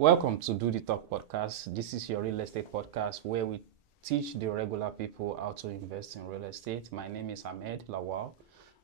Welcome to Do the Talk podcast. This is your real estate podcast where we teach the regular people how to invest in real estate. My name is Ahmed Lawal,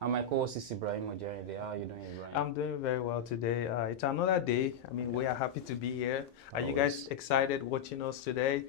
and my co-host is Ibrahim. How are you doing, Ibrahim? I'm doing very well today. It's another day. We are happy to be here. Are you guys Always. excited watching us today?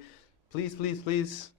Please.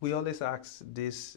We always ask this,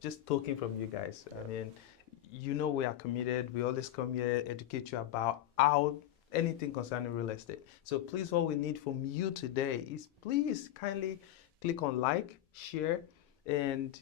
just talking from you guys. We are committed. We always come here, educate you about how anything concerning real estate. So please, what we need from you today is please kindly click on like, share, and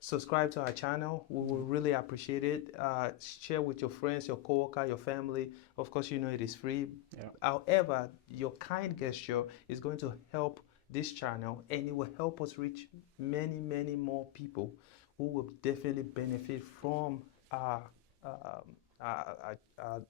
subscribe to our channel. We will really appreciate it. Share with your friends, your coworker, your family. Of course, it is free. Yeah. However, your kind gesture is going to help this channel, and it will help us reach many more people who will definitely benefit from our, our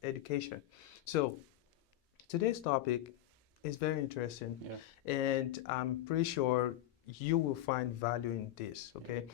education. So today's topic is very interesting, and I'm pretty sure you will find value in this. Okay,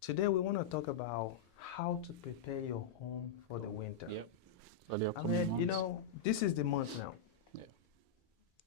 today we want to talk about how to prepare your home for the winter. Yep. For the upcoming months. This is the month now. Yeah.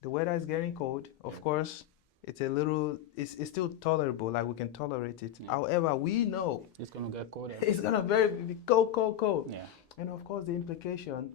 The weather is getting cold. Of course, it's it's still tolerable, like we can tolerate it. Yeah. However, we know It's gonna get colder. it's gonna be cold. Yeah. And of course, the implication,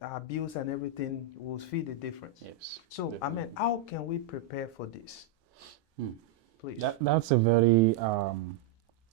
our bills and everything will feel the difference. Yes. So, Definitely. how can we prepare for this? Please. That's a very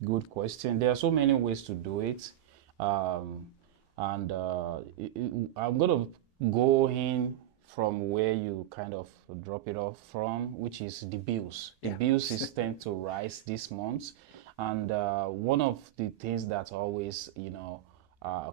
good question. There are so many ways to do it, and I'm gonna go in from where you kind of drop it off from, which is the bills. The bills is tend to rise this month, and one of the things that always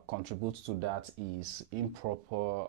contributes to that is improper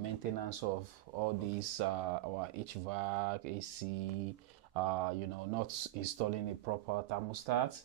maintenance of all these our HVAC, AC. Not installing a proper thermostat,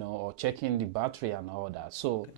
or checking the battery and all that. So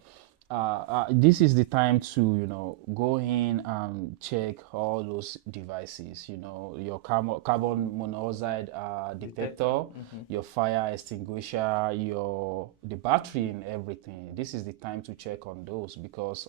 this is the time to go in and check all those devices, your carbon monoxide detector, your fire extinguisher, the battery and everything. This is the time to check on those, because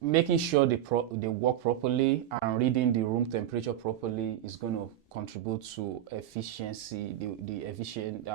making sure they work properly and reading the room temperature properly is going to contribute to efficiency, the efficient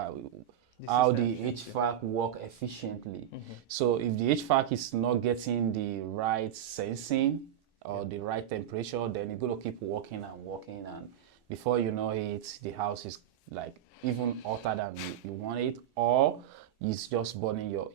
how the HVAC work efficiently. So if the HVAC is not getting the right sensing or the right temperature, then it's going to keep working, and before you know it, the house is like even hotter than you want it, or it's just burning your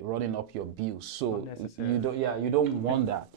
running up your bills. So you don't want that.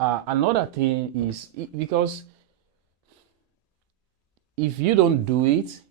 Another thing is because if you don't do it,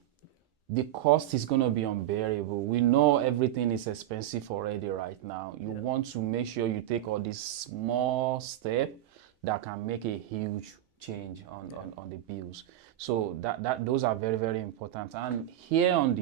the cost is going to be unbearable. We know everything is expensive already right now. You want to make sure you take all these small steps that can make a huge change on the bills. So those are very important. And here on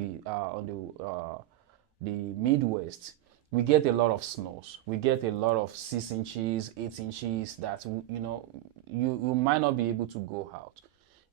the Midwest, we get a lot of snows. We get a lot of 6 inches, 8 inches that you might not be able to go out.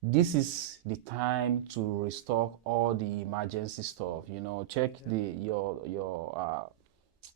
This is the time to restock all the emergency stuff. Check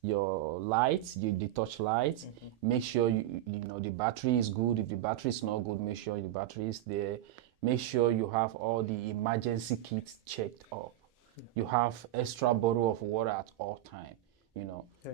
your lights, the touch lights. Make sure the battery is good. If the battery is not good, make sure the battery is there. Make sure you have all the emergency kits checked up. You have extra bottle of water at all time.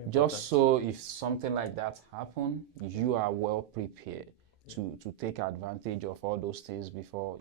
Just so if something like that happen, you are well prepared to take advantage of all those things before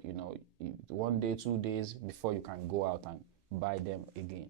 1 day, 2 days before you can go out and buy them again.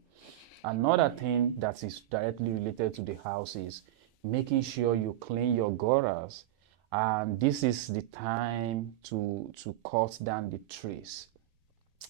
Another thing that is directly related to the house is making sure you clean your gutters, and this is the time to cut down the trees,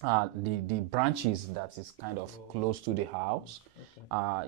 the branches that is kind of close to the house.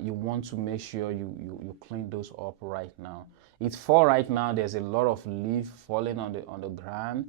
You want to make sure you clean those up right now. It's fall right now. There's a lot of leaf falling on the ground.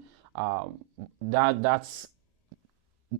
That's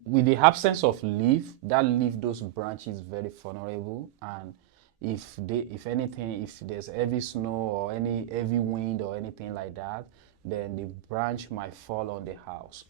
with the absence of leaf, that leave those branches very vulnerable, and if there's heavy snow or any heavy wind or anything like that, then the branch might fall on the house.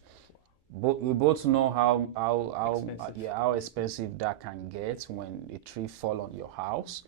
But we both know how expensive that can get when a tree fall on your house.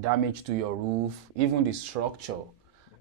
Damage to your roof, even the structure.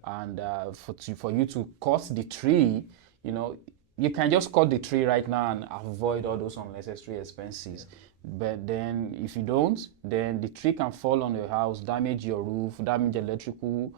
and for you to cut the tree, you know, you can just cut the tree right now and avoid all those unnecessary expenses. But then if you don't, then the tree can fall on your house, damage your roof, damage electrical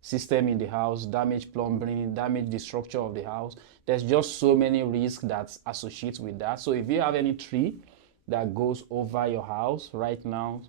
system in the house, damage plumbing, damage the structure of the house. There's just so many risks that associate with that. So if you have any tree that goes over your house right now,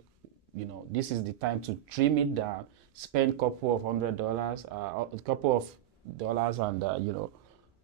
you know, this is the time to trim it down, spend a couple of $100, a couple of dollars, and you know,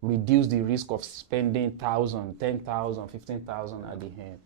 reduce the risk of spending 1,000, 10,000, 15,000 at the end.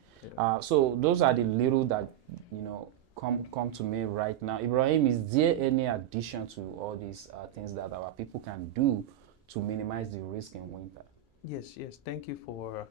So those are the little that, you know, come to me right now. Ibrahim, is there any addition to all these things that our people can do to minimize the risk in winter? Yes, yes. Thank you for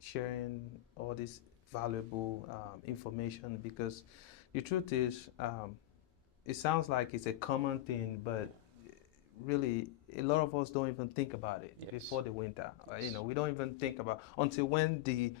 sharing all this valuable information, because the truth is, it sounds like it's a common thing, but really a lot of us don't even think about it. Yes. Before the winter. You know, we don't even think about until when the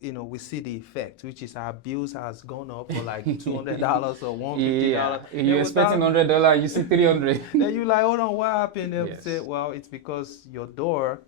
we see the effect, which is our bills has gone up for like $200 or $150. Yeah, you're expecting $100, you see 300. Then you like, hold on, what happened? They Yes. say, well, it's because your door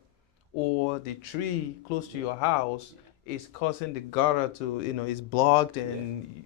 or the tree close to your house is causing the gutter to, is blocked, and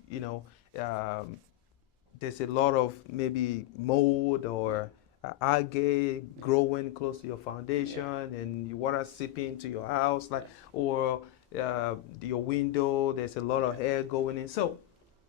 there's a lot of maybe mold or algae growing close to your foundation, and water seeping into your house, or your window, there's a lot of air going in. So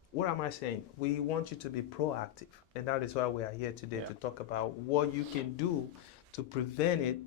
what am I saying? We want you to be proactive, and that is why we are here today, to talk about what you can do to prevent it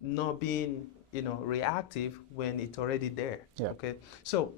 not being reactive when it's already there. Okay, so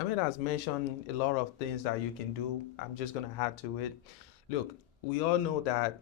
Ahmed has mentioned a lot of things that you can do. I'm just going to add to it. Look, we all know that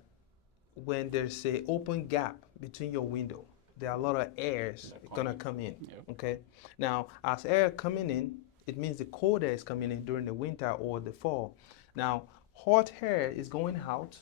when there's a open gap between your window, there are a lot of airs going to come in. Okay, now as air coming in, it means the cold air is coming in during the winter or the fall. Now hot air is going out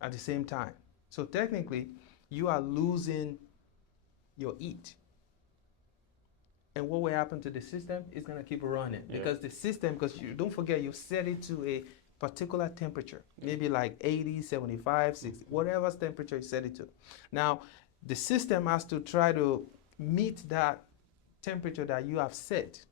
at the same time, so technically you are losing your heat. And what will happen to the system is going to keep running, because the system, because you don't forget, you set it to a particular temperature, maybe like 80, 75, 60, whatever temperature you set it to. Now the system has to try to meet that temperature that you have set,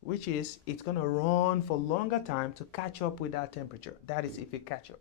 which is it's going to run for longer time to catch up with that temperature. That is if it catch up.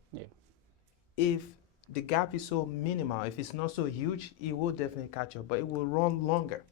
If the gap is so minimal, if it's not so huge, it will definitely catch up, but it will run longer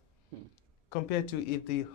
compared to if the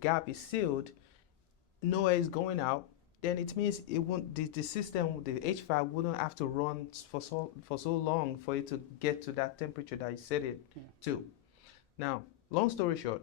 gap is sealed, no air is going out. Then it means it won't, the system, the HVAC wouldn't have to run for so long for it to get to that temperature that you set it to. Now, long story short,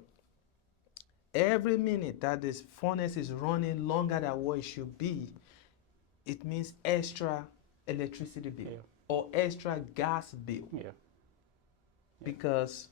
every minute that this furnace is running longer than what it should be, it means extra electricity bill or extra gas bill. Because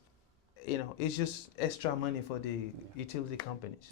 it's just extra money for the utility companies.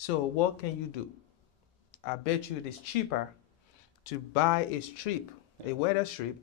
So what can you do? I bet you it is cheaper to buy a strip, a weather strip,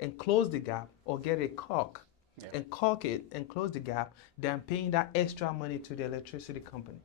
and close the gap, or get a caulk and caulk it and close the gap, than paying that extra money to the electricity company.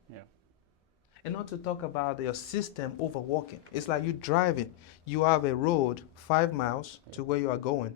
And not to talk about your system overworking. It's like you driving. You have a road 5 miles to where you are going,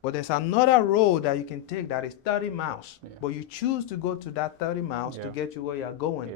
but there's another road that you can take that is 30 miles, but you choose to go to that 30 miles to get you where you are going.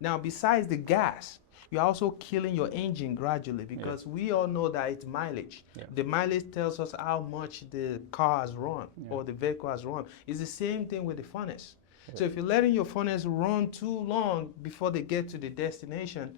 Now, besides the gas, you're also killing your engine gradually, because we all know that it's mileage. The mileage tells us how much the car has run or the vehicle has run. It's the same thing with the furnace. So if you're letting your furnace run too long before they get to the destination,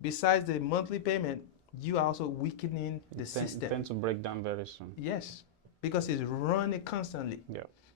besides the monthly payment, you are also weakening the system. It tends to break down very soon. Yes, because it's running constantly.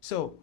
So,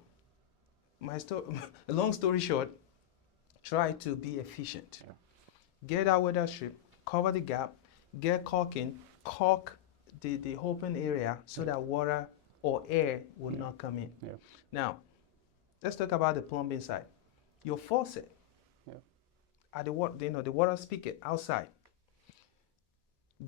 long story short, try to be efficient. Get that weather strip, cover the gap, get caulking, caulk the open area so that water or air will not come in. Now, let's talk about the plumbing side. Your faucet, at the water spigot outside.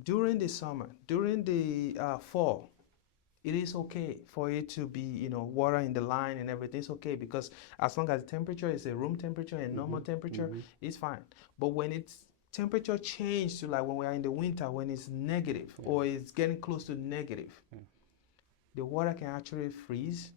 During the summer, during the fall, it is okay for it to be, water in the line and everything. It's okay, because as long as the temperature is a room temperature and normal temperature, it's fine. But when it's temperature change to like when we are in the winter, when it's negative or it's getting close to negative, the water can actually freeze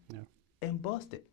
and bust it.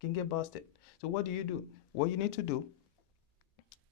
Can get busted. So what do? What you need to do,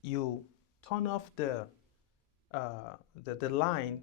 you turn off the line,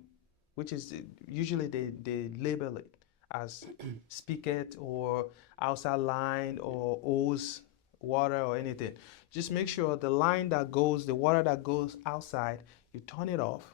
which is usually they label it as spigot or outside line or hose water or anything. Just make sure the line that goes, the water that goes outside, you turn it off.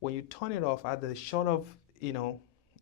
When you turn it off at the short of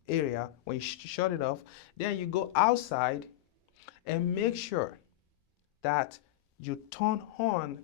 area, when you shut it off, then you go outside and make sure that you turn on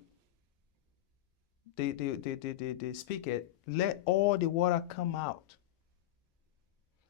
the spigot, let all the water come out.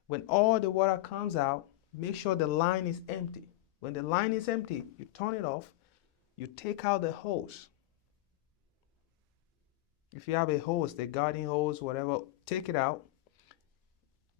When all the water comes out, make sure the line is empty. When the line is empty, you turn it off, you take out the hose. If you have a hose, the garden hose, whatever, take it out.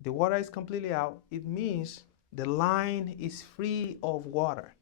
The water is completely out. It means the line is free of water.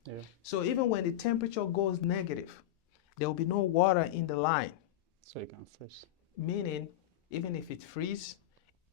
So even when the temperature goes negative, there will be no water in the line. So it can freeze. Meaning, even if it freezes,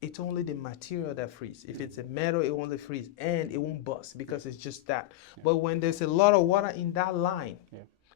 it's only the material that freezes. If it's a metal, it won't freeze and it won't bust because it's just that. But when there's a lot of water in that line,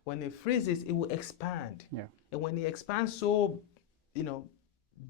when it freezes, it will expand. And when it expands so,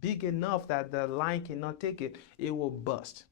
big enough that the line cannot take it, it will bust.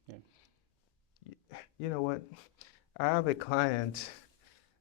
You know what? I have a client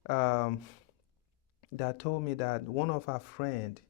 that told me that one of her friend,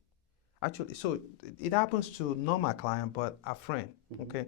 actually, so it happens to not my client, but a friend, okay?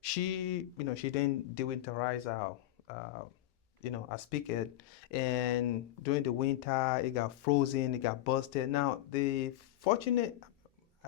She, she didn't winterize our, a spigot, and during the winter, it got frozen, it got busted. Now, I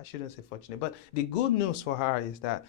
shouldn't say fortunate, but the good news for her is that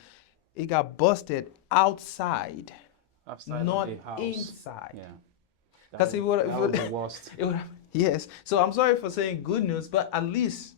it got busted outside not of the house. inside. Because it would be worst. Yes. So I'm sorry for saying good news, but at least,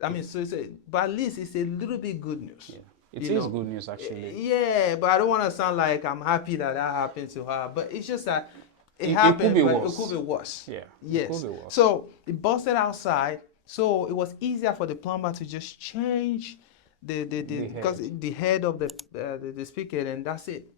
but at least it's a little bit good news. It is good news, actually. Yeah, but I don't want to sound like I'm happy that happened to her. But it's just that it happened, but it could be worse. Yes. It could be worse. So it busted outside. So it was easier for the plumber to just change the head of the spigot, and that's it.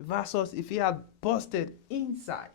Versus if he had busted inside.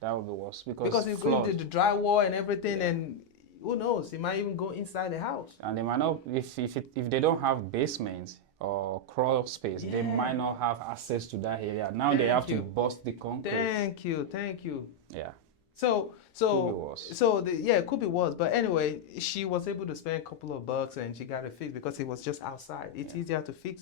That would be worse because it's going to the drywall and everything, and who knows, it might even go inside the house. And they might not, if they don't have basements or crawl space, they might not have access to that area. Now they have to bust the concrete. Thank you. Yeah. So could be worse. It could be worse. But anyway, she was able to spend a couple of bucks and she got it fixed because it was just outside. It's easier to fix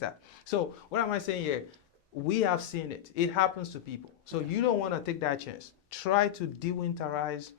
that. So what am I saying here? We have seen it. It happens to people. So you don't want to take that chance. Try to winterize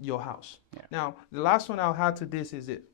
your house. Now, the last one I'll add to this is it.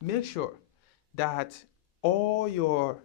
Make sure that all your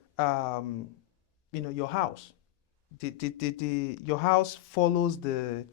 your house, your house follows the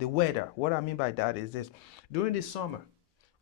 weather. What I mean by that is this: during the summer,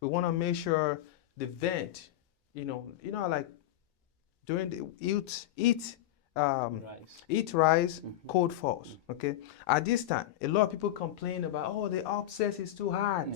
we want to make sure the vent, like during the heat rise, cold falls. Okay. At this time, a lot of people complain about, the upstairs is too hot.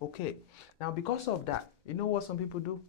Okay. Now, because of that, you know what some people do?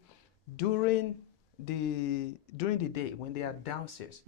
During the day when they are downstairs,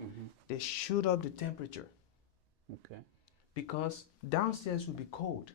they shoot up the temperature. Okay. Because downstairs will be cold.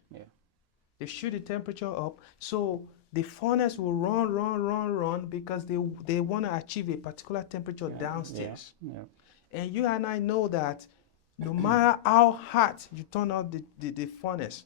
They shoot the temperature up, so the furnace will run because they want to achieve a particular temperature downstairs. And you and I know that no matter how hot you turn off the furnace,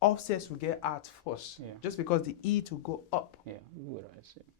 upstairs will get hot first. Just because the heat will go up.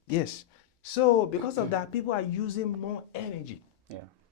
Yes. So because of that, people are using more energy.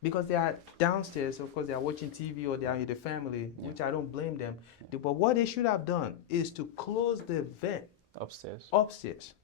Because they are downstairs, of course, they are watching TV or they are with the family, which I don't blame them. But what they should have done is to close the vent upstairs.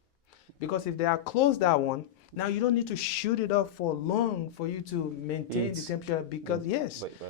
Because if they are closed that one, now you don't need to shoot it up for long for you to maintain the temperature because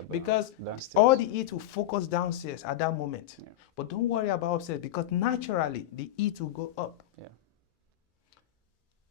because all the heat will focus downstairs at that moment. But don't worry about upstairs because naturally the heat will go up.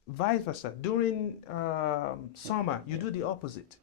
Vice versa. During summer, you do the opposite.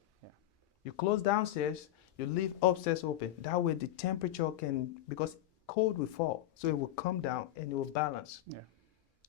You close downstairs, you leave upstairs open. That way the temperature because cold will fall, so it will come down and it will balance.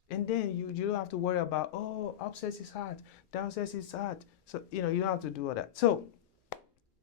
And then you don't have to worry about, oh, upstairs is hot, downstairs is hot. So, you don't have to do all that. So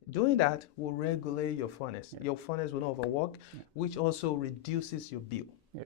doing that will regulate your furnace. Yeah. Your furnace will not overwork, which also reduces your bill. Yeah.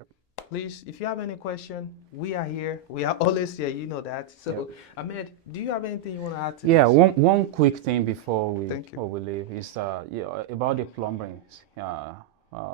Please, if you have any question, we are here. We are always here. You know that. So, Ahmed, do you have anything you want to add to Yeah, this? one quick thing before Thank you. we leave is about the plumbing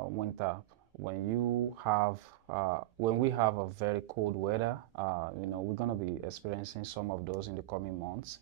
winter. When you have when we have a very cold weather, we're gonna be experiencing some of those in the coming months.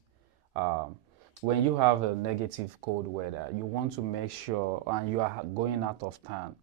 Um, when you have a negative cold weather, you want to make sure, and you are going out of town,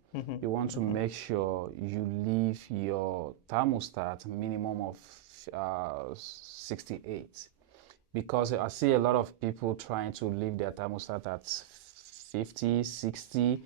you want to make sure you leave your thermostat minimum of 68, because I see a lot of people trying to leave their thermostat at 50, 60.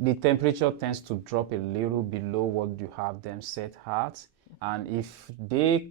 The temperature tends to drop a little below what you have them set at. And if they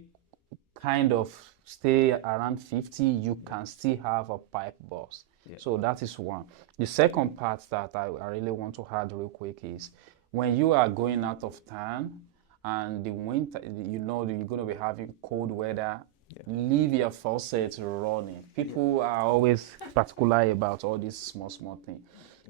kind of stay around 50, you can still have a pipe burst. So that is one. The second part that I really want to add real quick is when you are going out of town and the winter, you're going to be having cold weather, leave your faucets running. People are always particular about all these small things.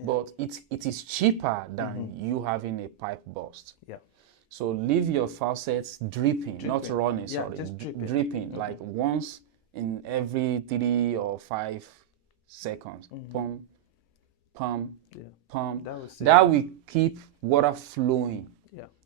But it is cheaper than you having a pipe burst. So leave your faucets dripping, not running, sorry, just dripping. dripping like once in every 3 or 5 seconds. Pump, pump, pump. That will keep water flowing.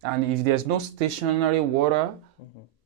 And if there's no stationary water,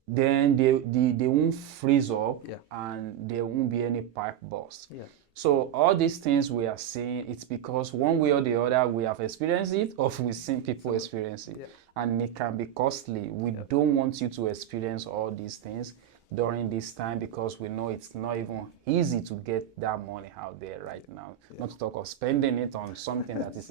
then they won't freeze up and there won't be any pipe burst. So all these things we are seeing, it's because one way or the other we have experienced it or we've seen people experience it. And it can be costly. We don't want you to experience all these things during this time because we know it's not even easy to get that money out there right now. Not to talk of spending it on something that is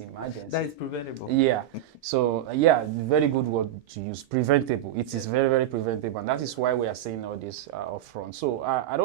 emergency. That is preventable. Yeah. So very good word to use. Preventable. It is very, very preventable, and that is why we are saying all this upfront. So I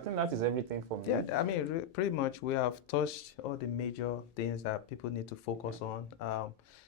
think that is everything for me. Yeah, I mean, pretty much we have touched all the major things that people need to focus on.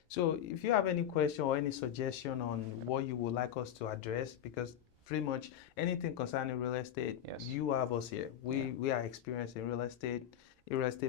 So if you have any question or any suggestion on what you would like us to address, because pretty much anything concerning real estate, you have us here. We are experienced in real estate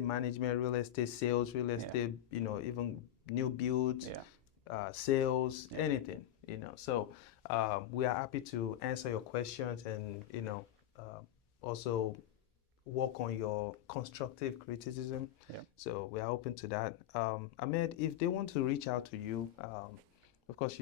management, real estate sales, real estate, even new builds, sales, anything, So we are happy to answer your questions and, also work on your constructive criticism. So we are open to that. Ahmed, if they want to reach out to you, of course,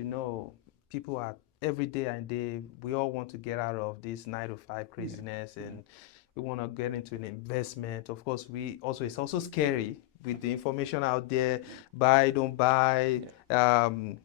people are every day and day, we all want to get out of this 9 to 5 craziness and we want to get into an investment. Of course, it's also scary with the information out there, buy, don't buy,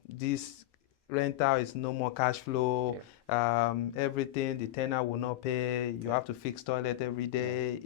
this rental is no more cash flow, everything, the tenant will not pay, you have to fix toilet every day,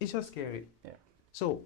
it's just scary. So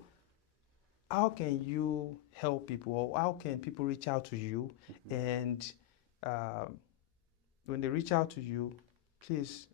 how can you help people, or how can people reach out to you? And when they reach out to you, please,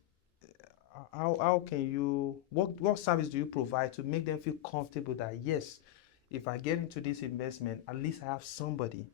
how can you, what service do you provide to make them feel comfortable that yes, if I get into this investment, at least I have somebody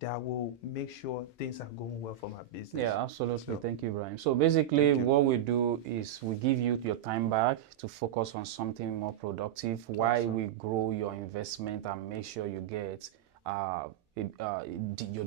that will make sure things are going well for my business? Yeah, absolutely. Thank you, Ibrahim. So basically what we do is we give you your time back to focus on something more productive while we grow your investment and make sure you get your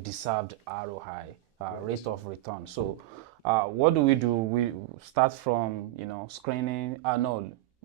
deserved ROI, rate of return. So what do? We start from, screening,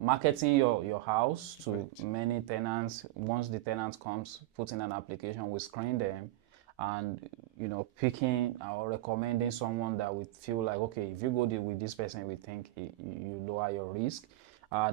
marketing your house to many tenants. Once the tenant comes, put in an application, we screen them and, picking or recommending someone that we feel like, okay, if you go with this person, we think you lower your risk.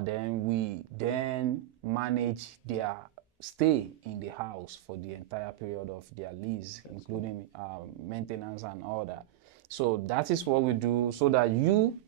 Then we manage their stay in the house for the entire period of their lease, including maintenance and all that. So that is what we do, so that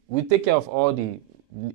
we take care of all the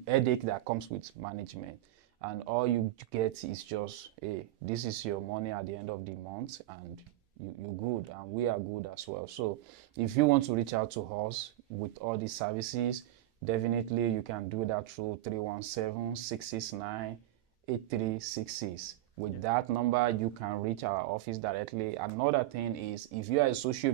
headache that comes with management, and all you get is just, hey, this is your money at the end of the month, and you're good, and we are good as well. So if you want to reach out to us with all these services, definitely you can do that through 317-669-8366. With that number, you can reach our office directly. Another thing is, if you are a social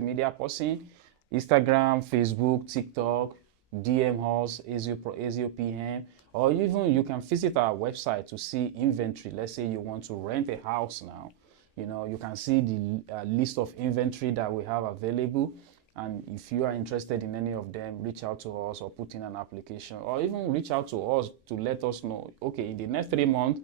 media person, Instagram, Facebook, TikTok, DM us, ASIO PM, or even you can visit our website to see inventory. Let's say you want to rent a house now. You can see the list of inventory that we have available. And if you are interested in any of them, reach out to us or put in an application, or even reach out to us to let us know, okay, in the next 3 months,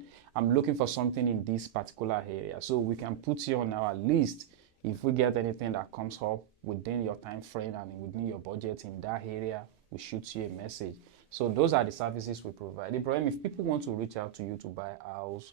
I'm looking for something in this particular area. So we can put you on our list. If we get anything that comes up within your time frame and within your budget in that area, we shoot you a message. So those are the services we provide. Ibrahim, if people want to reach out to you to buy a house,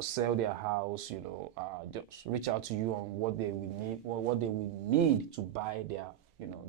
sell their house, just reach out to you on what they will need, or what they will need to buy their,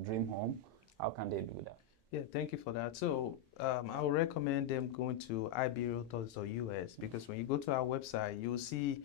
dream home. How can they do that? Yeah, thank you for that. So I would recommend them going to ibrealtors.us, because when you go to our website, you'll see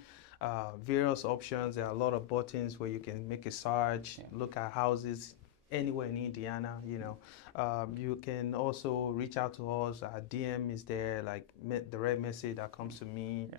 various options. There are a lot of buttons where you can make a search, look at houses anywhere in Indiana. You can also reach out to us. Our DM is there, like direct message that comes to me.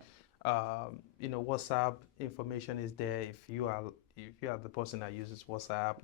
WhatsApp information is there if you are the person that uses WhatsApp.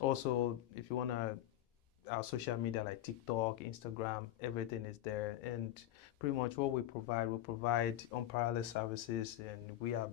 Also, if you want to, our social media like TikTok, Instagram, everything is there. And pretty much what we provide unparalleled services, and we are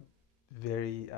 very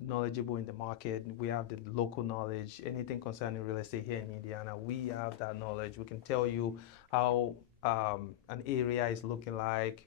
knowledgeable in the market. We have the local knowledge. Anything concerning real estate here in Indiana, we have that knowledge. We can tell you how an area is looking like,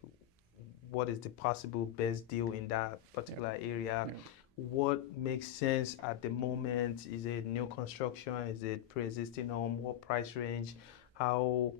what is the possible best deal in that particular area. What makes sense at the moment? Is it new construction? Is it pre-existing home? What price range? How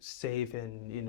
safe and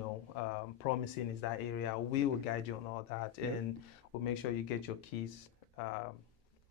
promising is that area? We will guide you on all that, and we'll make sure you get your keys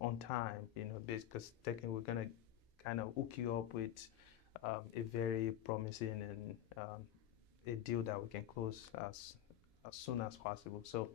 on time. Because technically we're gonna kind of hook you up with a very promising and a deal that we can close as soon as possible. So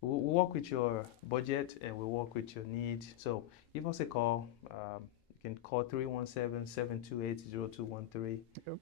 we'll work with your budget and we'll work with your need. So give us a call. You can call 317-728-0213. Yep.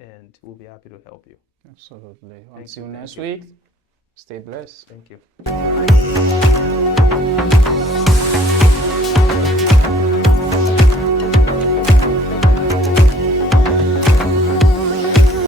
And we'll be happy to help you. Absolutely. Thank Until you, next thank you. week, stay blessed. Thank you.